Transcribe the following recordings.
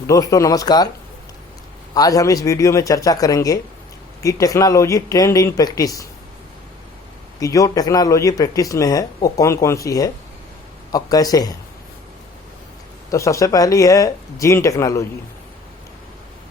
दोस्तों नमस्कार। आज हम इस वीडियो में चर्चा करेंगे कि टेक्नोलॉजी ट्रेंड इन प्रैक्टिस कि जो टेक्नोलॉजी प्रैक्टिस में है वो कौन कौन सी है और कैसे है। तो सबसे पहली है जीन टेक्नोलॉजी।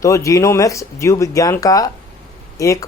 तो जीनोमिक्स जीव विज्ञान का एक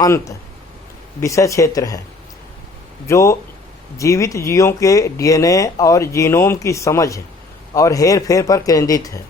अंत विषय क्षेत्र है जो जीवित जीवों के डीएनए और जीनोम की समझ और हेर फेर पर केंद्रित है।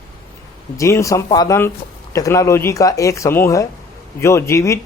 जीन संपादन टेक्नोलॉजी का एक समूह है जो जीवित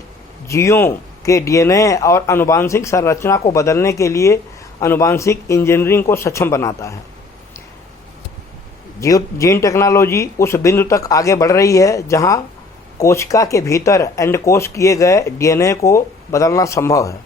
जीवों के डीएनए और आनुवंशिक संरचना को बदलने के लिए आनुवंशिक इंजीनियरिंग को सक्षम बनाता है। जीन टेक्नोलॉजी उस बिंदु तक आगे बढ़ रही है जहां कोशिका के भीतर एंडकोड किए गए डीएनए को बदलना संभव है।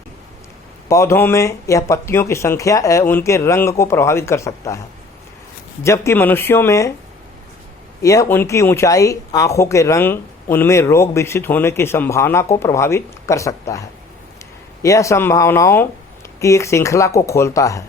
पौधों में यह पत्तियों की संख्या उनके रंग को प्रभावित कर सकता है, जबकि मनुष्यों में यह उनकी ऊंचाई, आँखों के रंग, उनमें रोग विकसित होने की संभावना को प्रभावित कर सकता है। यह संभावनाओं की एक श्रृंखला को खोलता है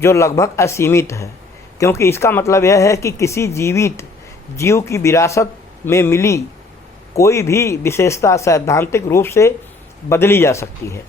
जो लगभग असीमित है, क्योंकि इसका मतलब यह है कि किसी जीवित जीव की विरासत में मिली कोई भी विशेषता सैद्धांतिक रूप से बदली जा सकती है।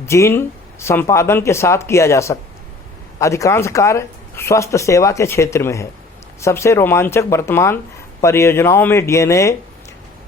जीन संपादन के साथ किया जा सकता अधिकांश कार्य स्वास्थ्य सेवा के क्षेत्र में है। सबसे रोमांचक वर्तमान परियोजनाओं में डीएनए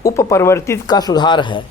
उपपरिवर्तित का सुधार है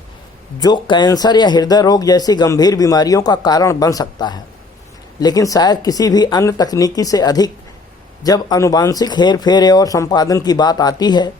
जो कैंसर या हृदय रोग जैसी गंभीर बीमारियों का कारण बन सकता है, लेकिन शायद किसी भी अन्य तकनीकी से अधिक। जब आनुवंशिक हेरफेर और संपादन की बात आती है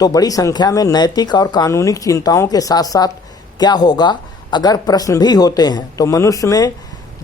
तो बड़ी संख्या में नैतिक और कानूनी चिंताओं के साथ साथ क्या होगा अगर प्रश्न भी होते हैं। तो मनुष्य में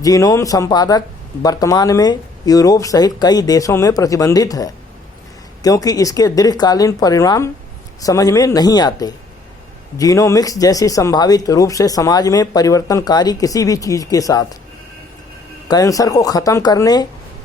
जीनोम संपादक वर्तमान में यूरोप सहित कई देशों में प्रतिबंधित है, क्योंकि इसके दीर्घकालीन परिणाम समझ में नहीं आते। जीनोमिक्स जैसी संभावित रूप से समाज में परिवर्तनकारी किसी भी चीज़ के साथ कैंसर को ख़त्म करने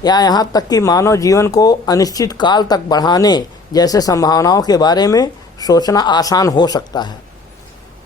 या यहाँ तक कि मानव जीवन को अनिश्चित काल तक बढ़ाने जैसे संभावनाओं के बारे में सोचना आसान हो सकता है।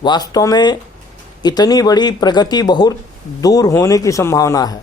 वास्तव में इतनी बड़ी प्रगति बहुत दूर होने की संभावना है।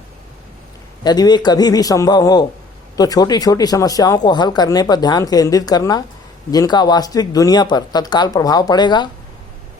यदि वे कभी भी संभव हो तो छोटी छोटी समस्याओं को हल करने पर ध्यान केंद्रित करना जिनका वास्तविक दुनिया पर तत्काल प्रभाव पड़ेगा,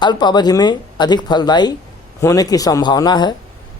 अल्प अवधि में अधिक फलदायी होने की संभावना है।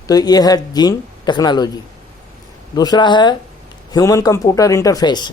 तो ये है जीन टेक्नोलॉजी। दूसरा है ह्यूमन कंप्यूटर इंटरफेस,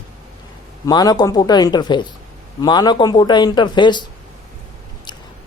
मानव कंप्यूटर इंटरफेस। मानव कंप्यूटर इंटरफेस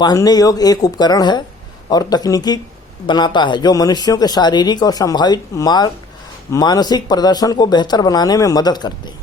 पहनने योग्य एक उपकरण है और तकनीकी बनाता है जो मनुष्यों के शारीरिक और संभावित मानसिक प्रदर्शन को बेहतर बनाने में मदद करते हैं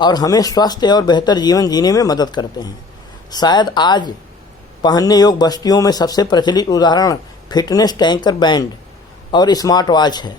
और हमें स्वस्थ और बेहतर जीवन जीने में मदद करते हैं। शायद आज पहनने योग्य वस्तुओं में सबसे प्रचलित उदाहरण फिटनेस ट्रैकर बैंड और स्मार्ट वॉच है।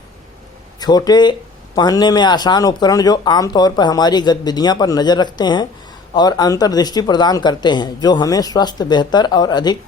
छोटे पहनने में आसान उपकरण जो आमतौर पर हमारी गतिविधियां पर नज़र रखते हैं और अंतर्दृष्टि प्रदान करते हैं, जो हमें स्वस्थ, बेहतर और अधिक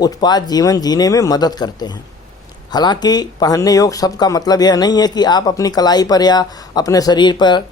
उत्पाद जीवन जीने में मदद करते हैं। हालांकि पहनने योग्य शब्द का मतलब यह नहीं है कि आप अपनी कलाई पर या अपने शरीर पर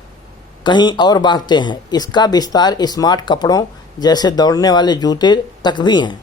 कहीं और बांधते हैं। इसका विस्तार स्मार्ट कपड़ों जैसे दौड़ने वाले जूते तक भी हैं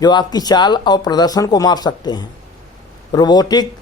जो आपकी चाल और प्रदर्शन को माप सकते हैं। रोबोटिक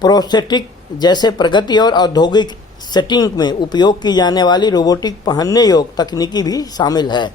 प्रोस्थेटिक जैसे प्रगति और औद्योगिक सेटिंग में उपयोग की जाने वाली रोबोटिक पहनने योग्य तकनीकी भी शामिल है।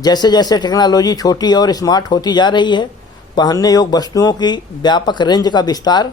जैसे जैसे टेक्नोलॉजी छोटी और स्मार्ट होती जा रही है, पहनने योग्य वस्तुओं की व्यापक रेंज का विस्तार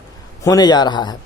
होने जा रहा है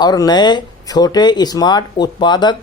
और नए छोटे स्मार्ट उत्पादक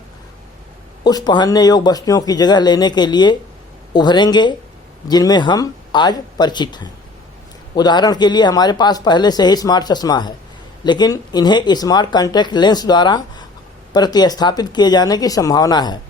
उस पहनने योग्य वस्तुओं की जगह लेने के लिए उभरेंगे जिनमें हम आज परिचित हैं। उदाहरण के लिए हमारे पास पहले से ही स्मार्ट चश्मा है, लेकिन इन्हें स्मार्ट कॉन्टैक्ट लेंस द्वारा प्रतिस्थापित किए जाने की संभावना है।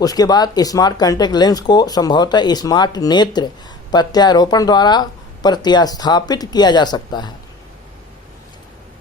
उसके बाद स्मार्ट कॉन्टैक्ट लेंस को संभवतः स्मार्ट नेत्र प्रत्यारोपण द्वारा प्रतिस्थापित किया जा सकता है।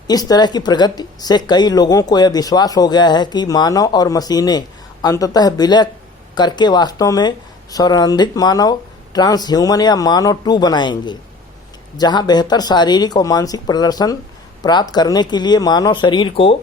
इस तरह की प्रगति से कई लोगों को यह विश्वास हो गया है कि मानव और मशीनें अंततः विलय करके वास्तव में संवर्धित मानव, ट्रांसह्यूमन या मानव 2 बनाएंगे, जहां बेहतर शारीरिक और मानसिक प्रदर्शन प्राप्त करने के लिए मानव शरीर को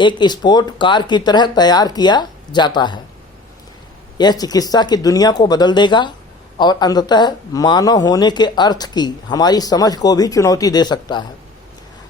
एक स्पोर्ट कार की तरह तैयार किया जाता है। यह चिकित्सा की दुनिया को बदल देगा और अंततः मानव होने के अर्थ की हमारी समझ को भी चुनौती दे सकता है।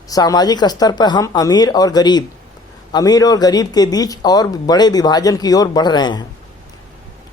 सामाजिक स्तर पर हम अमीर और गरीब के बीच और बड़े विभाजन की ओर बढ़ रहे हैं।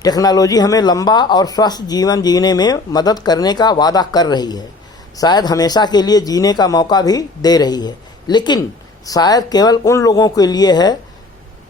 टेक्नोलॉजी हमें लंबा और स्वस्थ जीवन जीने में मदद करने का वादा कर रही है, शायद हमेशा के लिए जीने का मौका भी दे रही है, लेकिन शायद केवल उन लोगों के लिए है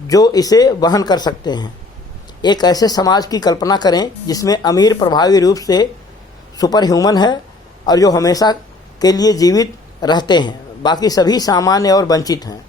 जो इसे वहन कर सकते हैं। एक ऐसे समाज की कल्पना करें जिसमें अमीर प्रभावी रूप से सुपर ह्यूमन है और जो हमेशा के लिए जीवित रहते हैं, बाकी सभी सामान्य और वंचित हैं।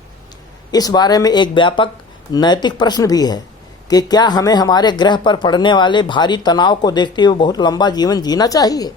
इस बारे में एक व्यापक नैतिक प्रश्न भी है कि क्या हमें हमारे ग्रह पर पड़ने वाले भारी तनाव को देखते हुए बहुत लंबा जीवन जीना चाहिए।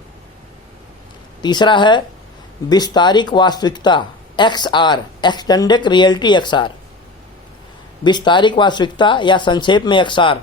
तीसरा है विस्तारित वास्तविकता XR, एक्सटेंडेड रियलिटी XR। विस्तारित वास्तविकता या संक्षेप में XR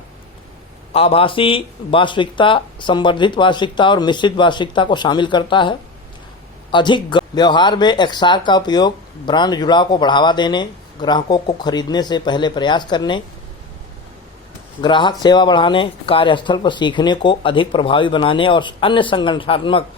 आभासी वास्तविकता, संवर्धित वास्तविकता और मिश्रित वास्तविकता को शामिल करता है। अधिक व्यवहार में XR का उपयोग ब्रांड जुड़ाव को बढ़ावा देने, ग्राहकों को खरीदने से पहले प्रयास करने, ग्राहक सेवा बढ़ाने, कार्यस्थल पर सीखने को अधिक प्रभावी बनाने और अन्य संगठनात्मक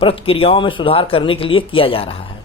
प्रतिक्रियाओं में सुधार करने के लिए किया जा रहा है।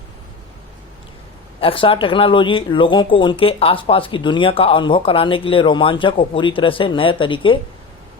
XR टेक्नोलॉजी लोगों को उनके आसपास की दुनिया का अनुभव कराने के लिए रोमांचक और पूरी तरह से नए तरीके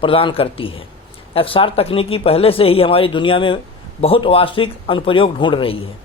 प्रदान करती है। XR तकनीकी पहले से ही हमारी दुनिया में बहुत वास्तविक अनुप्रयोग ढूंढ रही है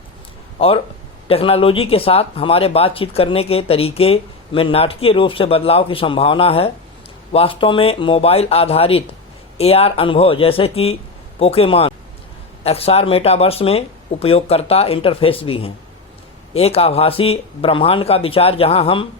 और टेक्नोलॉजी के साथ हमारे बातचीत करने के तरीके में नाटकीय रूप से बदलाव की संभावना है। वास्तव में मोबाइल आधारित AR अनुभव जैसे कि पोकेमॉन XR मेटावर्स में उपयोगकर्ता इंटरफेस भी हैं। एक आभासी ब्रह्मांड का विचार जहां हम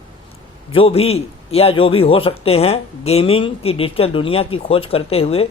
जो भी हो सकते हैं, गेमिंग की डिजिटल दुनिया की खोज करते हुए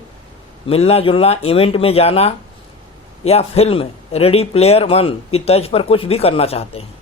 मिलना जुलना, इवेंट में जाना या फिल्म रेडी प्लेयर वन की तर्ज पर कुछ भी करना चाहते हैं,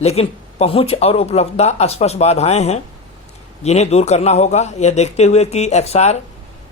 लेकिन पहुंच और उपलब्धता स्पष्ट बाधाएं हैं जिन्हें दूर करना होगा। यह देखते हुए कि XR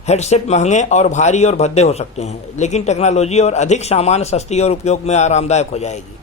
हेडसेट महंगे और भारी और भद्दे हो सकते हैं, लेकिन टेक्नोलॉजी और अधिक सामान्य, सस्ती और उपयोग में आरामदायक हो जाएगी,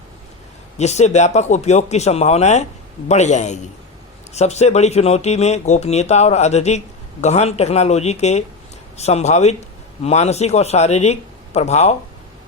जिससे व्यापक उपयोग की संभावनाएं बढ़ जाएगी। सबसे बड़ी चुनौती में गोपनीयता और अत्यधिक गहन टेक्नोलॉजी के संभावित मानसिक और शारीरिक प्रभाव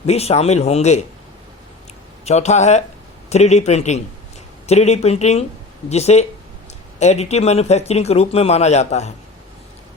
भी शामिल होंगे। चौथा है 3D प्रिंटिंग। 3D प्रिंटिंग जिसे एडिटिव मैन्युफैक्चरिंग के रूप में माना जाता है।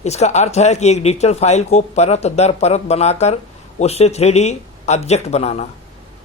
इसका अर्थ है कि एक डिजिटल फाइल को परत दर परत बनाकर उससे 3D ऑब्जेक्ट बनाना।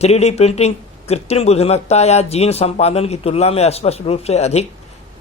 3D प्रिंटिंग कृत्रिम बुद्धिमत्ता या जीन संपादन की तुलना में स्पष्ट रूप से अधिक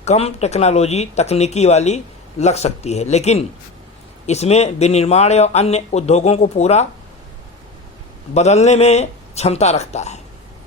कम टेक्नोलॉजी तकनीकी वाली लग सकती है, लेकिन इसमें विनिर्माण या अन्य उद्योगों को पूरा बदलने में क्षमता रखता है।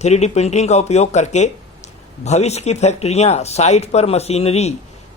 3D प्रिंटिंग का उपयोग करके भविष्य की फैक्ट्रियां साइट पर मशीनरी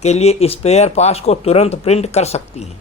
के लिए स्पेयर पार्ट्स को तुरंत प्रिंट कर सकती हैं।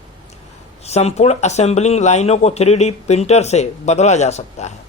संपूर्ण असेंबलिंग लाइनों को 3D प्रिंटर से बदला जा सकता है।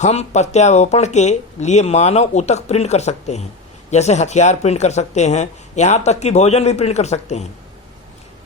हम प्रत्यारोपण के लिए मानव ऊतक प्रिंट कर सकते हैं, जैसे हथियार प्रिंट कर सकते हैं, यहाँ तक कि भोजन भी प्रिंट कर सकते हैं।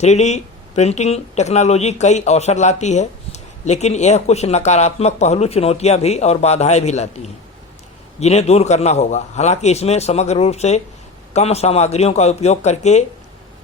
3D प्रिंटिंग टेक्नोलॉजी कई अवसर लाती है, लेकिन यह कुछ नकारात्मक पहलू, चुनौतियां भी और बाधाएं भी लाती हैं जिन्हें दूर करना होगा। हालांकि इसमें समग्र रूप से कम सामग्रियों का उपयोग करके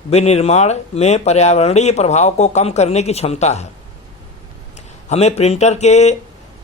विनिर्माण में पर्यावरणीय प्रभाव को कम करने की क्षमता है। हमें प्रिंटर के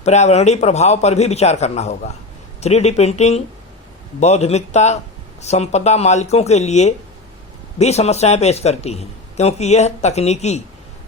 पर्यावरणीय प्रभाव पर भी विचार करना होगा। 3D प्रिंटिंग बौद्धिकता संपदा मालिकों के लिए भी समस्याएं पेश करती हैं, क्योंकि यह तकनीकी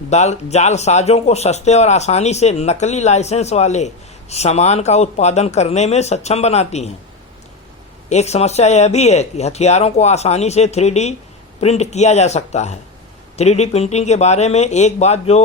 जालसाजों को सस्ते और आसानी से नकली लाइसेंस वाले सामान का उत्पादन करने में सक्षम बनाती हैं। एक समस्या यह भी है कि हथियारों को आसानी से 3D प्रिंट किया जा सकता है। 3D प्रिंटिंग के बारे में एक बात जो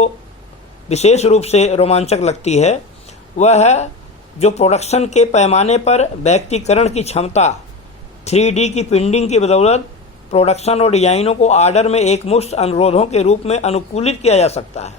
विशेष रूप से रोमांचक लगती है वह है जो प्रोडक्शन के पैमाने पर व्यक्तिकरण की क्षमता। 3D की प्रिंटिंग की बदौलत प्रोडक्शन और डिजाइनों को ऑर्डर में एक मुश्त अनुरोधों के रूप में अनुकूलित किया जा सकता है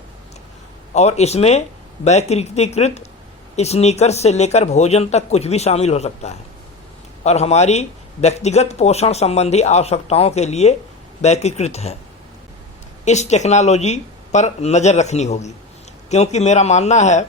और इसमें वैकृतीकृत स्नीकर्स से लेकर भोजन तक कुछ भी शामिल हो सकता है और हमारी व्यक्तिगत पोषण संबंधी आवश्यकताओं के लिए वैकृत है। इस टेक्नोलॉजी पर नज़र रखनी होगी, क्योंकि मेरा मानना है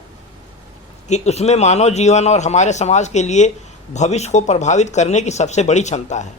कि उसमें मानव जीवन और हमारे समाज के लिए भविष्य को प्रभावित करने की सबसे बड़ी क्षमता है।